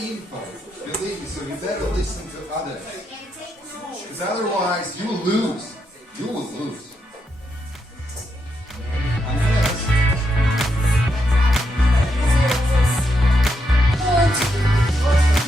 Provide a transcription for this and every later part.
info, believe me, so you better listen to others. Because otherwise, you will lose. You will lose.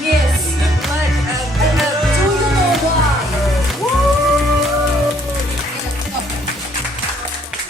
Yes, do you know why?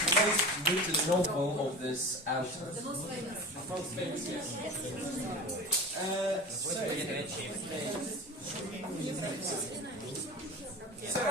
The most written novel of this author. The most famous, yes. So,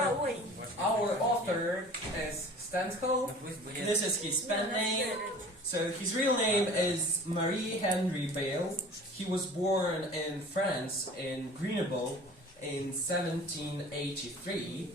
our author is Stendal. This is his pen name. So his real name is Marie-Henri Bale. He was born in France, in Grenoble, in 1783.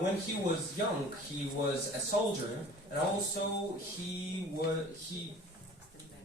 When he was young, he was a soldier, and also he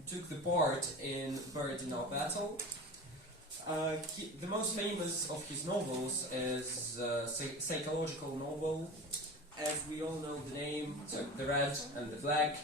took the part in Borodino battle. The most famous of his novels is a psychological novel, as we all know the name, so The Red and the Black.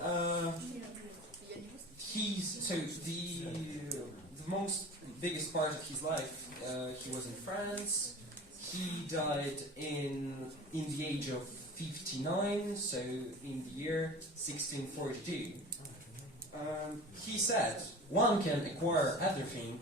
The most biggest part of his life, he was in France. He died in the age of 59, so in the year 1642. He said, "One can acquire everything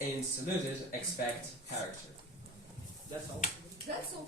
in saluted expect character." That's all. That's all.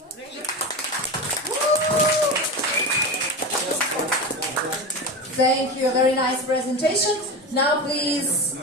Thank you, a very nice presentation. Now please,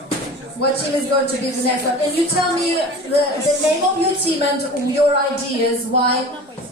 what team is going to be the next one? And you tell me the name of your team and your ideas, why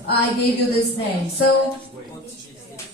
I gave you this name. So,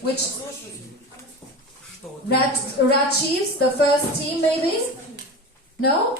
which? Red Chiefs, the first team maybe? No?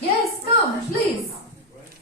Yes, come, please.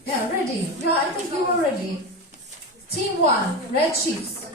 Yeah, ready. Yeah, I think you were ready. Team 1, Red Chiefs.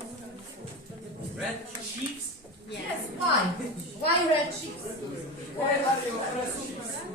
Red Chiefs? Yes, why? Why Red Chiefs?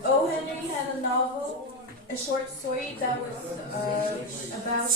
O'Gенri had a novel, a short story that was about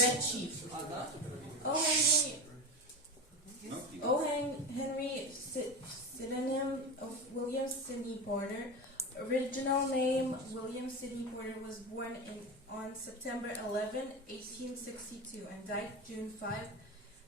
Red Chief. O'Genri, synonym of William Sidney Porter. Original name William Sidney Porter was born on September 11, 1862 and died June 5,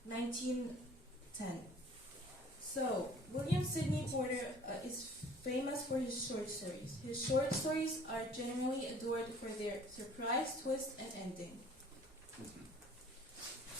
1910. So, William Sidney Porter is famous for his short stories. His short stories are generally adored for their surprise, twist, and ending.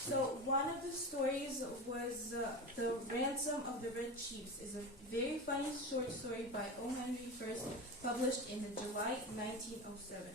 So, one of the stories was The Ransom of the Red Chiefs. Is a very funny short story by O'Gенri, first published in July 1907.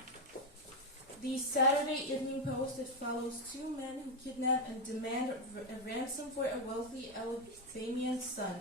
The Saturday Evening Post, it follows two men who kidnap and demand a ransom for a wealthy Alabamian son.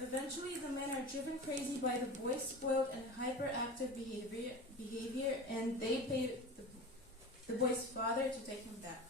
Eventually, the men are driven crazy by the boy's spoiled and hyperactive behavior, and they pay the boy's father to take him back.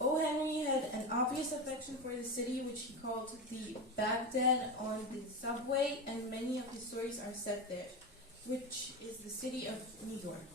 O'Genri had an obvious affection for the city, which he called the Baghdad on the subway, and many of his stories are set there, which is the city of New York.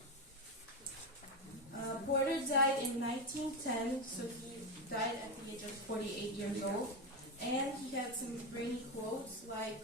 Porter died in 1910, so he died at the age of 48 years old, and he had some brainy quotes like,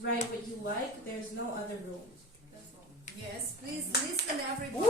"Write what you like, there's no other rule." That's all. Yes, please listen everybody.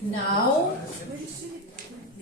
Now,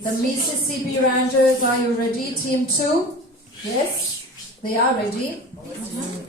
the Mississippi Rangers, are you ready? Team 2? Yes, they are ready.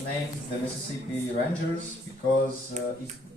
Named the Mississippi Rangers because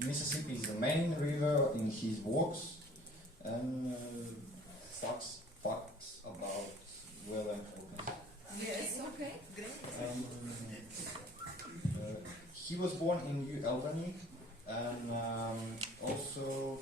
Mississippi is the main river in his works, and facts about William Folknero. Yes, okay. He was born in New Albany, and also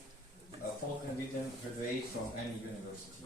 Folknero didn't graduate from any university.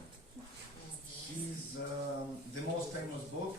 His the most famous book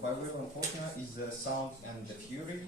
by William Folknero is The Sound and the Fury.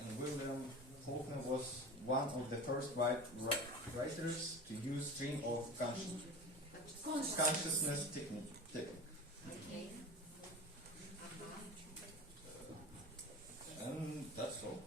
And William Folknero was one of the first writers to use stream of consciousness technique. Okay. And that's all.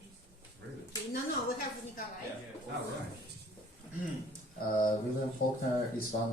Really? No, we have Nikolai. Yeah. All right.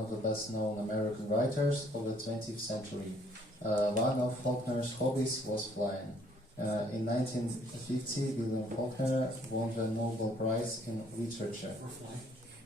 of the best-known American writers of the 20th century. One of Fawkner's hobbies was flying. In 1950, William Faulkner won the Nobel Prize in Literature.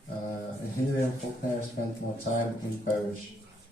William Faulkner spent more time in Paris.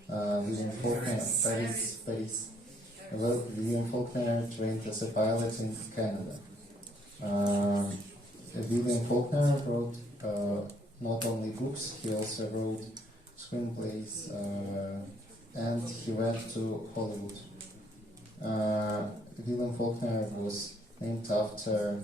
William Faulkner trained as a pilot in Canada. William Faulkner wrote not only books, he also wrote screenplays, and he went to Hollywood. William Faulkner was named after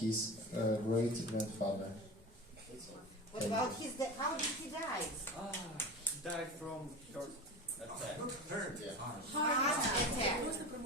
his great-grandfather. What about how did he die? He died from heart attack. Heart attack.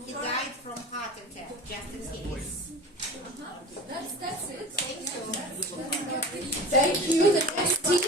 He died from heart attack, just in case. That's it. Thank you. Thank you. The next team.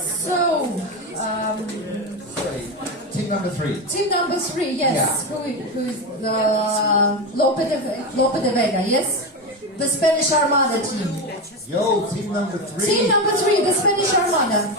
So, Team number 3. team number 3, yes. Who is Lope de Vega, yes? The Spanish Armada team. Yo, team number 3. Team number 3, the Spanish Armada.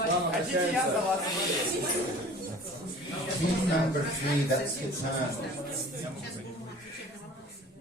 Team number 3, that's the time.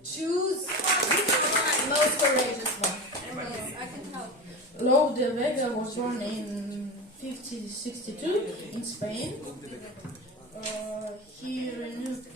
Choose the most courageous one. I can help. Lope de Vega was born in 1562 in Spain. He renewed the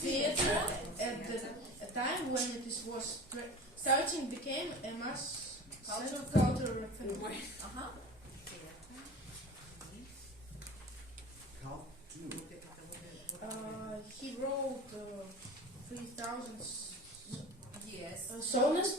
theatre at a time when it was starting became a mass cultural phenomenon. He wrote 3,000 sonnets,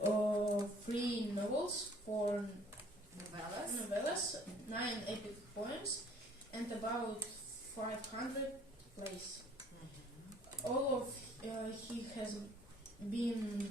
3 novels, 4 novellas, 9 epic poems, and about 500 plays. All of he has been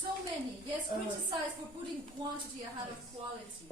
So many. Yes, criticized for putting quantity ahead of quality.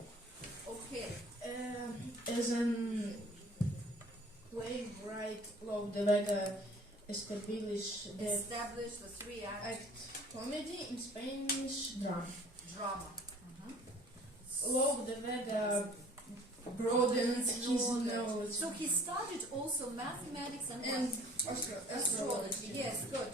Okay. as an playwright. Lope de Vega established the the 3 act comedy in Spanish drama. drama. Lope de Vega broadens his knowledge. So he studied also mathematics and astrology. astrology. Yes, good.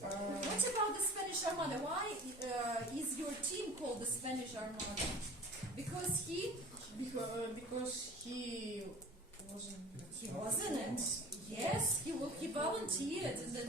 What about the Spanish Armada? Why is your team called the Spanish Armada? Because he wasn't. He wasn't it. Yes, he volunteered in the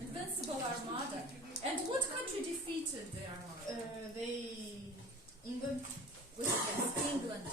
Invincible Armada. And what country defeated the Armada? England. Yes, England.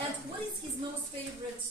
And what is his most favorite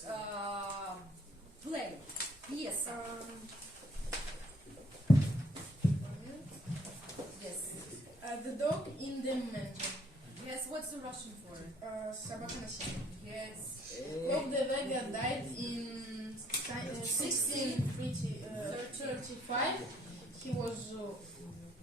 play? Yes. Yes. The dog in the mansion. Yes. What's the Russian for it? Собака на сене. Yes. Lope de Vega died in 1635. He was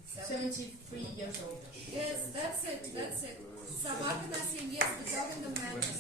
73 years old. Yes, that's it. That's it. Собака на сене. Yes, the dog in the mansion.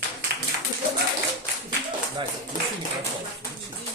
Nice. Включи микрофон.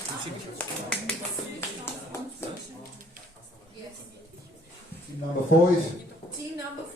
Включи микрофон. Yes. Team number 5. Team number 4.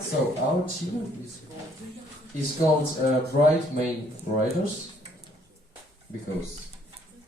So our team is called Bright Main Writers because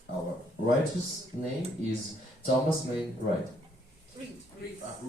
our writer's name is Thomas Main Wright.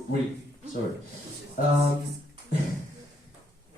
Reed. Sorry.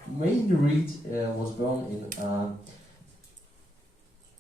Main Reed was born in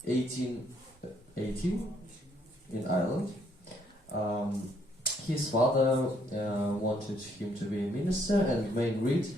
1818 in Ireland. His father wanted him to be a minister, and Mайн Риду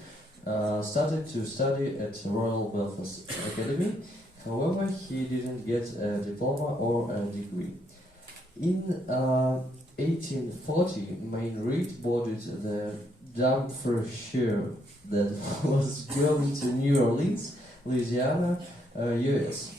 started to study at Royal Belfast Academy. However, he didn't get a diploma or a degree. In 1840, Mайн Риду boarded the Dumfrieshire that was going to New Orleans, Louisiana, US.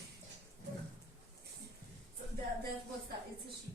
So what's that? It's a sheep.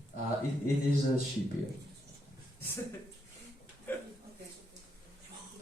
It is a ship, yeah.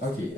Okay,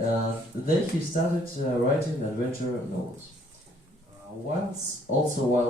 then he started writing adventure novels. While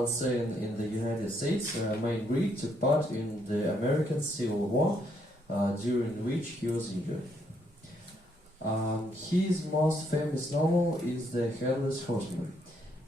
staying in the United States, Mайн Риду took part in the American Civil War, during which he was injured. His most famous novel is The Headless Horseman.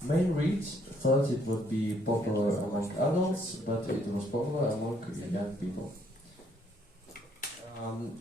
Mайн Риду thought it would be popular among adults, but it was popular among young people.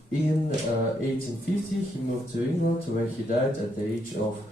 In 1850, he moved to England, where he died at the age of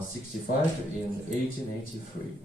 65 in 1883.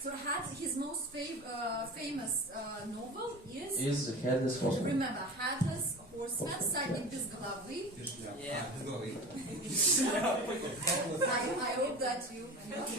So his most famous novel Is The Headless Horseman. Remember, Headless Horseman, всадник без головы. Yeah. I hope that you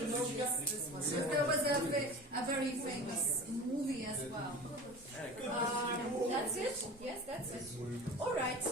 know this one. So there was a very famous movie as well. That's it? Yes, that's it. All right.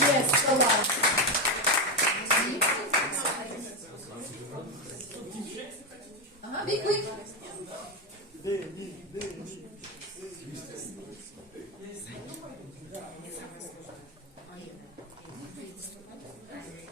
Yes, go on. Be quick.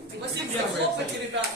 Спасибо, хлопайте, ребят.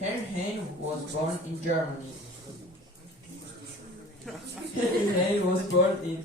Henry Geyne was born in Germany. Henry Geyne was born in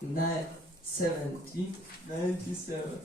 1797.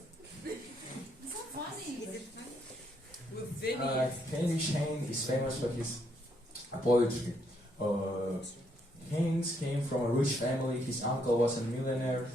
So funny. Henry Geyne is famous for his poetry. Geyne came from a rich family. His uncle was a millionaire.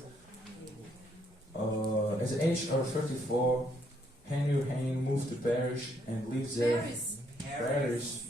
At the age of 34, Henry Geyne moved to Paris and lived there. Paris.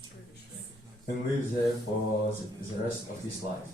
And lived there for the rest of his life.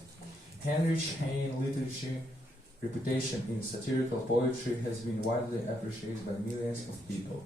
Henry Geyne's literature reputation in satirical poetry has been widely appreciated by millions of people.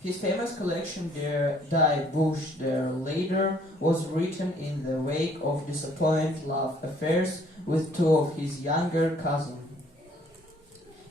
His famous collection, Der Die Busch der Lieder, was written in the wake of disappointed love affairs with two of his younger cousins.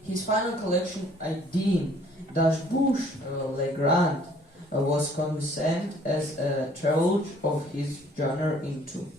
His final collection, Ding das Buch Le Grand, was commissioned as a trilogy of his genre into.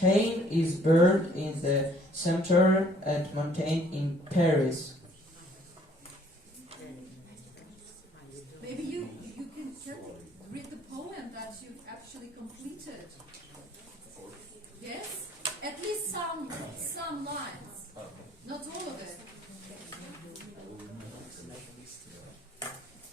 Geyne is buried in the cemetery at Montaigne in Paris. Maybe you can read the poem that you've actually completed. Yes? At least some lines. Not all of it.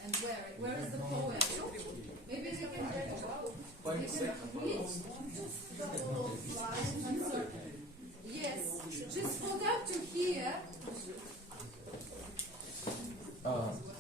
And where is the poem? Maybe you can read it. You can read just a couple of lines. Yes, just for them to hear.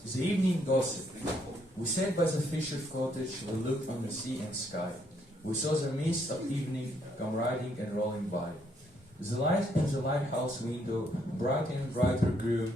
The evening gossip. We sat by the fisher's cottage, we looked on the sea and sky. We saw the mist of evening come riding and rolling by. The light in the lighthouse window brighter and brighter grew,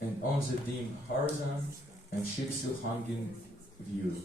and on the dim horizon and ships still hung in view.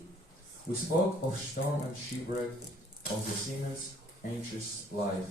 We spoke of storm and shipwreck, of the seaman's anxious life,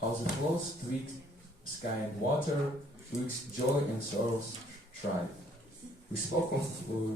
how the floats twixt sky and water, twixt joy and sorrow's strife. We spoke of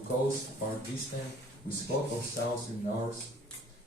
coast far distant, we spoke of south and north,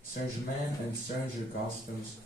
strange men and stranger customs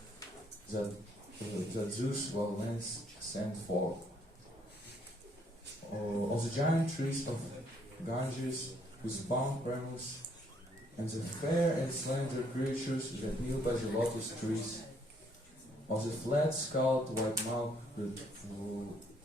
that Zeus while lands sent forth. Of the giant trees of Ganges with bound brambles, and the fair and slender creatures that kneel by the lotus trees, of the flat-skulled white-mouthed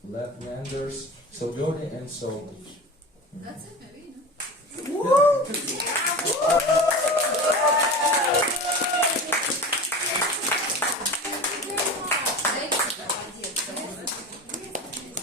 Laplanders, so gaudy and so. That's it, maybe.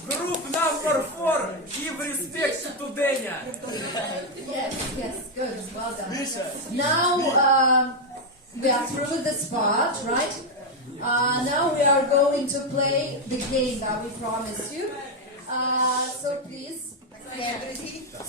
Group number 4, give respect to Denia. Yes, good, well done. Now we are through with this part, right? Now we are going to play the game that we promised you. So please.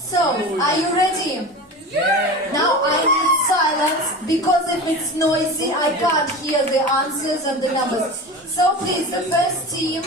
So, are you ready? Yeah. Now I need silence because if it's noisy, I can't hear the answers and the numbers. So please, the first team,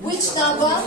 which number?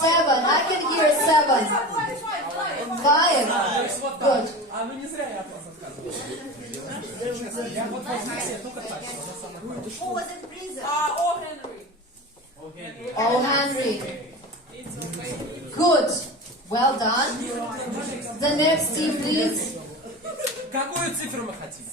Seven. I can hear 7. 5. Good. Who was in prison? O'Gенri. Good. Well done. The next team, please. Какую цифру мы хотим?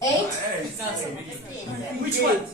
8. Which one?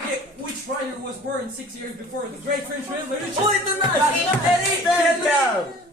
Okay, which writer was born 6 years before the Great French Revolution? Oh, it's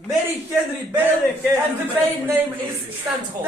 Mary Henry Bell, and the main name is Stendal.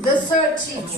The third team.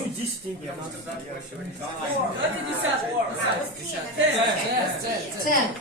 10.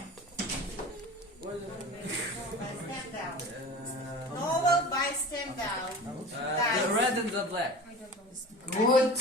Novel by Stendal. The red and the black. Good.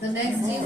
The next team.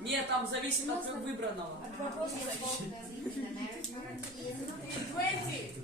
Нет, там зависит от выбранного. 20.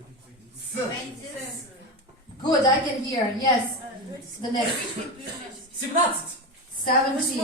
Good, I can hear. Yes. The next. 17. 17.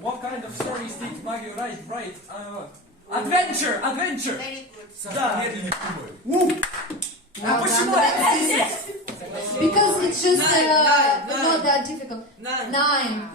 What kind of stories did Maggie write? Adventure! Adventure! Very good. Well done. The next team. Because it's just not that difficult. 9.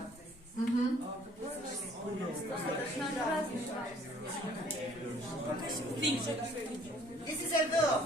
This is a verb.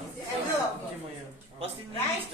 Right?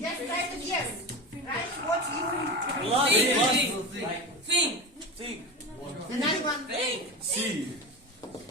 Just try to guess. Right? What you Think. Another one. See.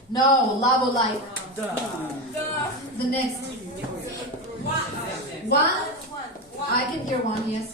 No, love or life. The next. 1. I can hear 1, yes.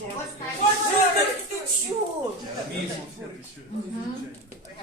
What kind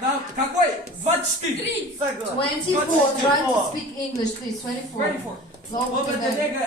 Now, какой? 24. 24. Try to speak English, please. 24. 24. Lopе, Vega,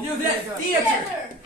New theater.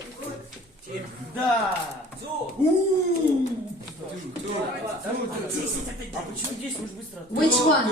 Which one?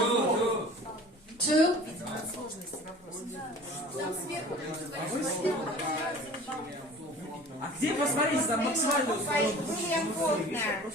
2. А где посмотреть там максимальную сложность? Уильяму Фолкнеру.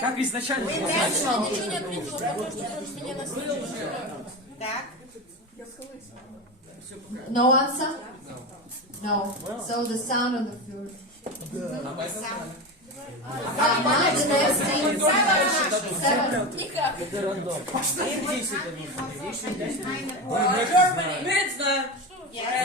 Как изначально Так. No answer? No. So the sound on the floor. Now the next team. 7.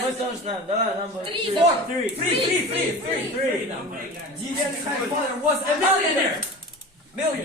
Мы тоже знаем, давай, number 3. My father was a millionaire.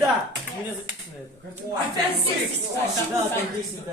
Да, у меня записано это. Опять 6. Да, там 10, да.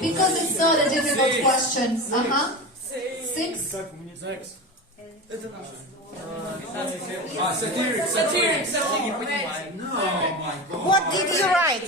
Because it's not a difficult question. 6. Это наше. Satiric. What did you write?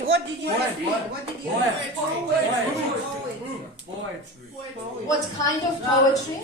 What kind of poetry?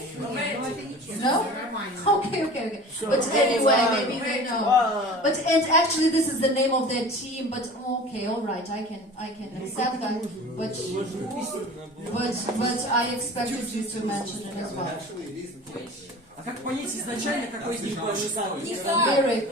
No? Okay. But anyway, maybe they know. But and actually this is the name of their team, but okay, all right, I can accept that. But I expected you to mention it as well. А как понять изначально, какой из них больше стоит? Lyric.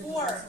4.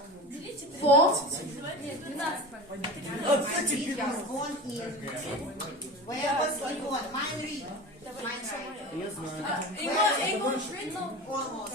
Where was he born? Mайн Риду. Almost.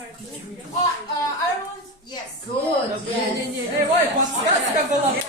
Ireland? Yes. Good. Yes. Эй, Вай, подсказка была. Нет.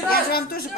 Я же вам тоже в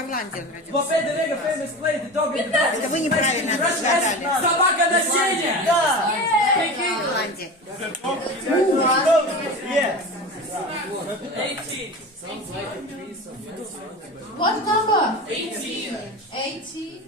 Ирландии родился. Лопе де Вега famous play The Dog and the Dog. Это вы неправильно отгадали. Собака на сене. В Ирландии. What number? 18. 18.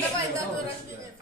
Давай дату рождения.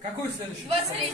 Какой следующий? 23.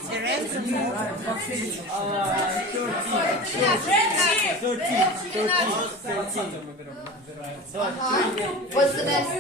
What's the next?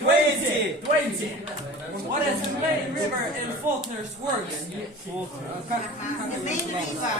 20. What is the main river in Faulkner's works?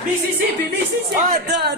Mississippi. Да.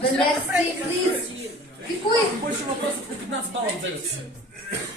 The next team, please. Какой? Больше вопросов на 15 баллов дается.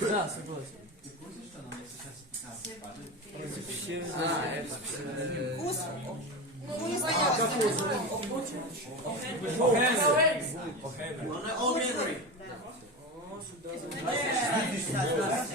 Да, согласен.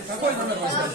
Какой номер возьмешь?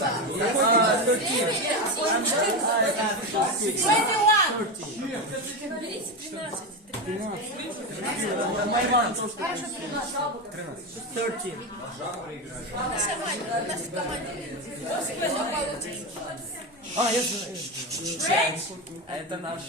Это наш.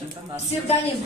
Псевдоним.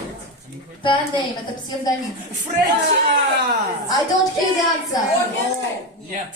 Pen name, это псевдоним. I don't hear the answer.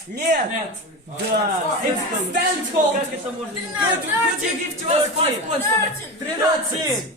Нет. Да. Стендалю. Как это можно? Could you give to us 5 points for that? 13.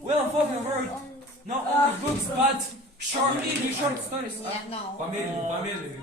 William Фолкнер wrote not only books, but short stories. Помедленнее.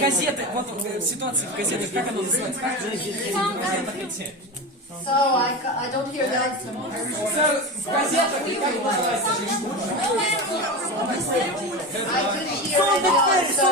Газеты, вот ситуация в газетах, как она называется? Как газеты? So I don't hear the answer. В газетах как называется? I didn't hear any answer.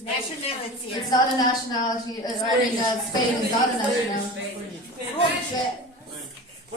Nationality. It's not a nationality. I mean, Spain is not a nationality.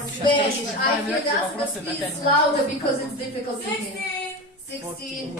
Spanish. I hear that, but please louder because it's difficult to hear. 16.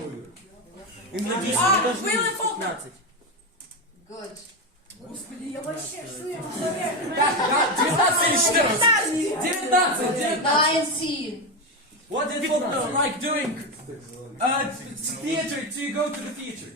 Уильям Фолкнер. Good. 19. 19. What did Faulkner like doing? Theater, to go to the theater.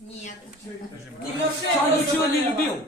Нет. Что он учил или любил?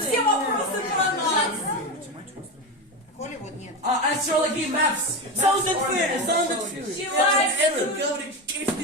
Все вопросы про нас. Холливуд нет. Astrology, maths. Sound and Fury.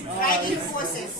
Driving horses.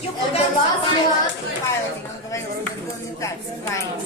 You And the last one. piloting, он говорил, он не так, flying.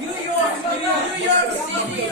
New York City.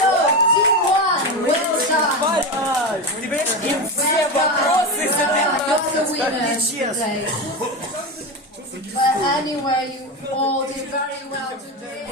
So, team 1, well done. Им все вопросы You're the winners today. But anyway, you all did very well today.